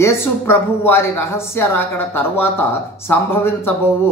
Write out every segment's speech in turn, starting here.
యేసు ప్రభు వారి రహస్య రాకడ తరువాత సంభవించబోవు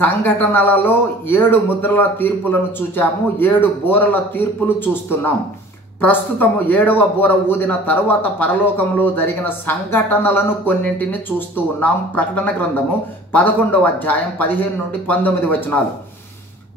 సంఘటనలలో 7 ముద్రల తీర్పులను చూచాము. 7 బోరల తీర్పులు చూస్తున్నాం. ప్రస్తుతము 7వ బోర ఊదిన తరువాత పరలోకంలో జరిగిన సంఘటనలను కొన్నింటిని చూస్తూ ఉన్నాం. ప్రకటన గ్రంథము 11వ అధ్యాయం 15 నుండి 19 వచనాలు.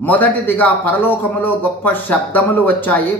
మొదటిదిగా పరలోకములో గొప్ప శబ్దములు వచ్చాయి.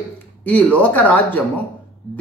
ఈ లోక రాజ్యము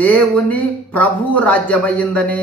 దేవుని ప్రభు రాజ్యమయ్యిందని,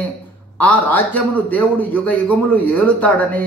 ఆ రాజ్యమును దేవుడు యుగ యుగములు ఏలుతాడని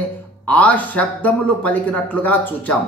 ఆ శబ్దములు పలికినట్లుగా చూచాం.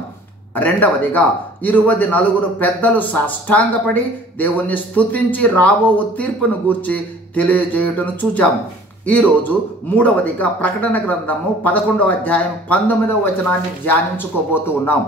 రెండవదిగా 24 పెద్దలు సాష్టాంగపడి దేవుణ్ణి స్తుతించి రాబో తీర్పును గూర్చి తెలియజేయుటను చూచాం. ఈరోజు మూడవదిగా ప్రకటన గ్రంథము 11వ అధ్యాయం 19వ వచనాన్ని ధ్యానించుకోబోతూ ఉన్నాం.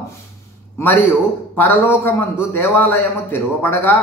మరియు పరలోకమందు దేవాలయము తెరవబడగా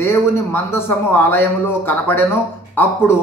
దేవుని మందసము ఆలయములో కనపడెను. అప్పుడు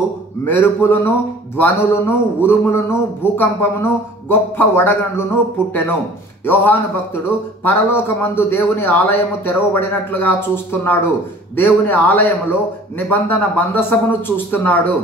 మెరుపులను, ధ్వనులను, ఉరుములను, భూకంపమును, గొప్ప వడగండ్లను పుట్టెను. యోహాను భక్తుడు పరలోకమందు దేవుని ఆలయము తెరవబడినట్లుగా చూస్తున్నాడు. దేవుని ఆలయములో నిబంధన మందసమును చూస్తున్నాడు.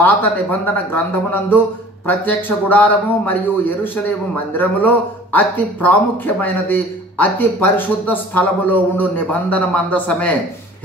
పాత నిబంధన గ్రంథమునందు ప్రత్యక్ష గుడారము మరియు యెరూషలేము మందిరములో అతి ప్రాముఖ్యమైనది అతి పరిశుద్ధ స్థలములో ఉండు నిబంధన మందసమే.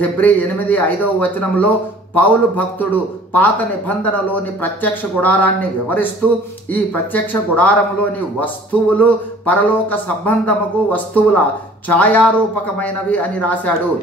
హెబ్రీ 8:5వ వచనంలో పౌలు భక్తుడు పాత నిబంధనలోని ప్రత్యక్ష గుడారాన్ని వివరిస్తూ ఈ ప్రత్యక్ష గుడారంలోని వస్తువులు పరలోక సంబంధముకు వస్తువుల ఛాయారూపకమైనవి అని రాశాడు.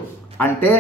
అంటే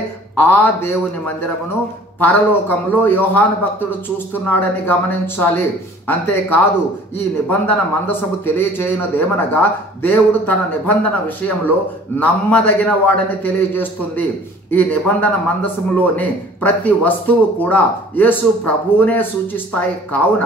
ఆ దేవుని మందిరమును పరలోకంలో యోహాను భక్తుడు చూస్తున్నాడని గమనించాలి. అంతేకాదు ఈ నిబంధన మందసము తెలియచేయనదేమనగా దేవుడు తన నిబంధన విషయంలో నమ్మదగిన వాడని తెలియజేస్తుంది. ఈ నిబంధన మందసములోని ప్రతి వస్తువు కూడా యేసు ప్రభువునే సూచిస్తాయి. కావున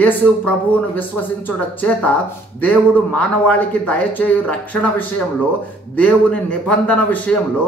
యేసు ప్రభువును విశ్వసించుట చేత దేవుడు మానవాళికి దయచేయు రక్షణ విషయంలో, దేవుని నిబంధన విషయంలో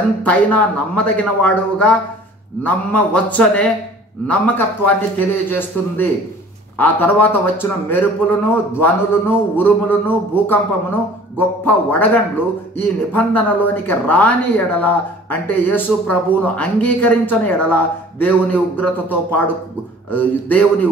ఎంతైనా నమ్మదగిన వాడుగా నమ్మవచ్చనే నమ్మకత్వాన్ని తెలియజేస్తుంది. ఆ తర్వాత వచ్చిన మెరుపులను, ధ్వనులను, ఉరుములను, భూకంపమును, గొప్ప వడగండ్లు ఈ నిబంధనలోనికి రాని ఎడల, అంటే యేసు ప్రభువును అంగీకరించని ఎడల దేవుని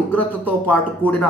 ఉగ్రతతో పాటు కూడిన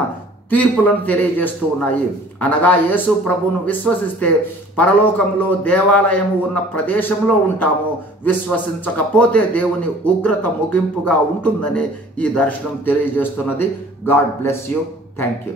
తీర్పులను తెలియజేస్తూ ఉన్నాయి. అనగా యేసు ప్రభువును విశ్వసిస్తే పరలోకంలో దేవాలయము ఉన్న ప్రదేశంలో ఉంటాము. విశ్వసించకపోతే దేవుని ఉగ్రత ముగింపుగా ఉంటుందని ఈ దర్శనం తెలియజేస్తున్నది. God bless you. Thank you.